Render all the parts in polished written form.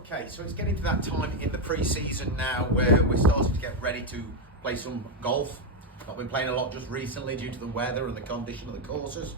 Okay, so it's getting to that time in the pre-season now where we're starting to get ready to play some golf. I've been playing a lot just recently due to the weather and the condition of the courses.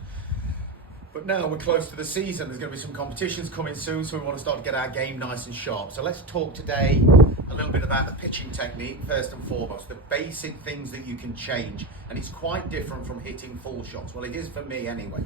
But now we're close to the season, there's going to be some competitions coming soon, so we want to start to get our game nice and sharp. So let's talk today a little bit about the pitching technique first and foremost, the basic things that you can change. And it's quite different from hitting full shots. Well, it is for me anyway.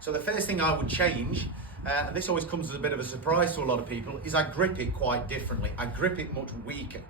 So the first thing I would change, and this always comes as a bit of a surprise to a lot of people, is I grip it quite differently. I grip it much weaker.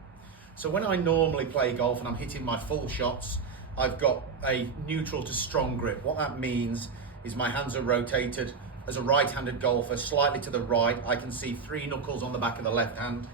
So when I normally play golf and I'm hitting my full shots, I've got a neutral to strong grip. What that means is my hands are rotated as a right-handed golfer slightly to the right. I can see 3 knuckles on the back of the left hand.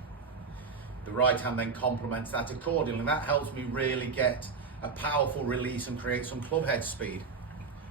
The right hand then complements that accordingly. That helps me really get a powerful release and create some club head speed.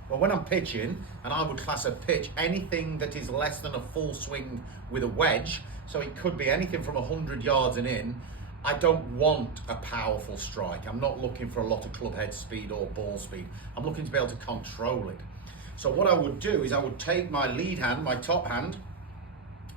Well, when I'm pitching, and I would class a pitch anything that is less than a full swing with a wedge, so it could be anything from 100 yards and in, I don't want a powerful strike. I'm not looking for a lot of club head speed or ball speed. I'm looking to be able to control it. So what I would do is I would take my lead hand, my top hand,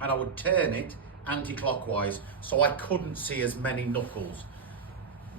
and I would turn it anti-clockwise so I couldn't see as many knuckles.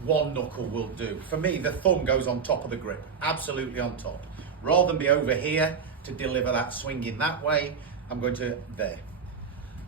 1 knuckle will do. For me, the thumb goes on top of the grip, absolutely on top. Rather than be over here to deliver that swing in that way, I'm going to there.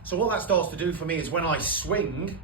So what that starts to do for me is when I swing,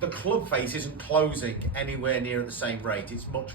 the club face isn't closing anywhere near at the same rate. It's much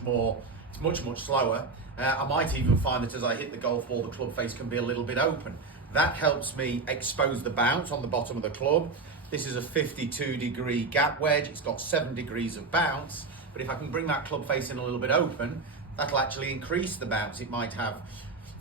slower. I might even find that as I hit the golf ball, the club face can be a little bit open. That helps me expose the bounce on the bottom of the club. This is a 52-degree gap wedge. It's got 7 degrees of bounce, but if I can bring that club face in a little bit open, that'll actually increase the bounce. It might have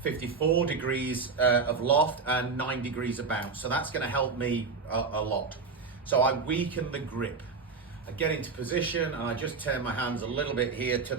54 degrees of loft and 9 degrees of bounce. So that's going to help me a lot. So I weaken the grip. I get into position and I just turn my hands a little bit here to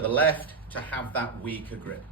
the left to have that weaker grip.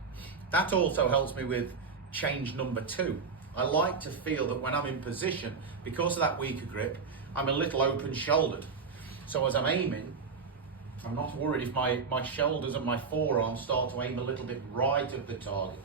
That also helps me with change number 2. I like to feel that when I'm in position, because of that weaker grip, I'm a little open shouldered. So as I'm aiming, I'm not worried if my shoulders and my forearms start to aim a little bit right of the target.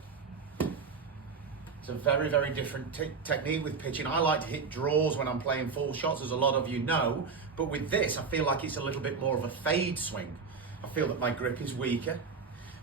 It's a very, very different technique with pitching. I like to hit draws when I'm playing full shots, as a lot of you know, but with this, I feel like it's a little bit more of a fade swing. I feel that my grip is weaker.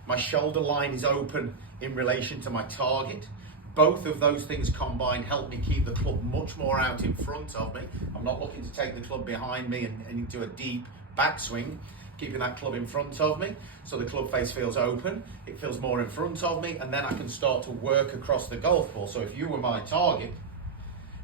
My shoulder line is open in relation to my target. Both of those things combined help me keep the club much more out in front of me. I'm not looking to take the club behind me and into a deep backswing, keeping that club in front of me. So the club face feels open, it feels more in front of me, and then I can start to work across the golf ball. So if you were my target,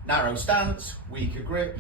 narrow stance, weaker grip,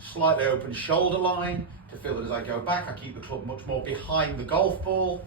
slightly open shoulder line, to feel that as I go back, I keep the club much more behind the golf ball,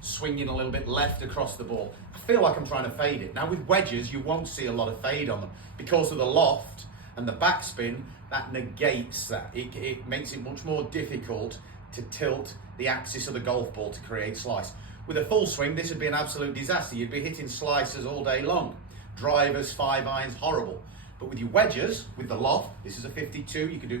swinging a little bit left across the ball. I feel like I'm trying to fade it. Now with wedges, you won't see a lot of fade on them. Because of the loft and the backspin, that negates that. It makes it much more difficult to tilt the axis of the golf ball to create slice. With a full swing, this would be an absolute disaster. You'd be hitting slicers all day long. Drivers, 5 irons, horrible. But with your wedges, with the loft, this is a 52, you can do it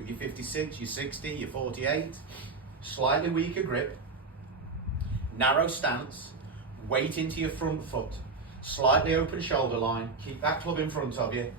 with your 56, your 60, your 48. Slightly weaker grip, narrow stance, weight into your front foot, slightly open shoulder line, keep that club in front of you,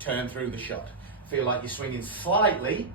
turn through the shot. Feel like you're swinging slightly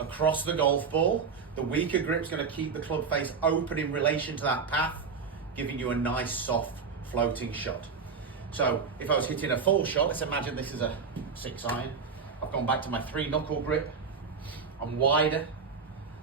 across the golf ball. The weaker grip's going to keep the club face open in relation to that path, giving you a nice, soft, floating shot. So if I was hitting a full shot, let's imagine this is a 6 iron. I've gone back to my 3 knuckle grip. I'm wider.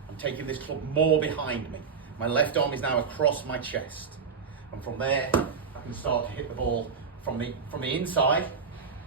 I'm taking this club more behind me. My left arm is now across my chest. And from there, I can start to hit the ball from the inside,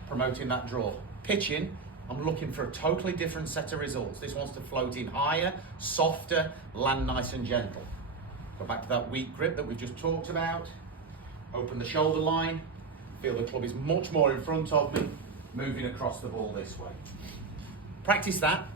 promoting that draw. Pitching, I'm looking for a totally different set of results. This wants to float in higher, softer, land nice and gentle. Go back to that weak grip that we've just talked about. Open the shoulder line. Feel the club is much more in front of me, moving across the ball this way. Practice that.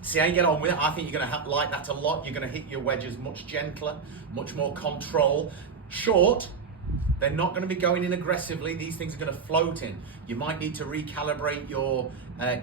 See how you get on with it. I think you're going to like that a lot. You're going to hit your wedges much gentler, much more control. Short, they're not going to be going in aggressively. These things are going to float in. You might need to recalibrate your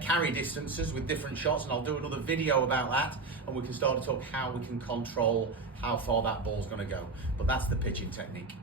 carry distances with different shots, and I'll do another video about that, and we can start to talk how we can control how far that ball's going to go. But that's the pitching technique.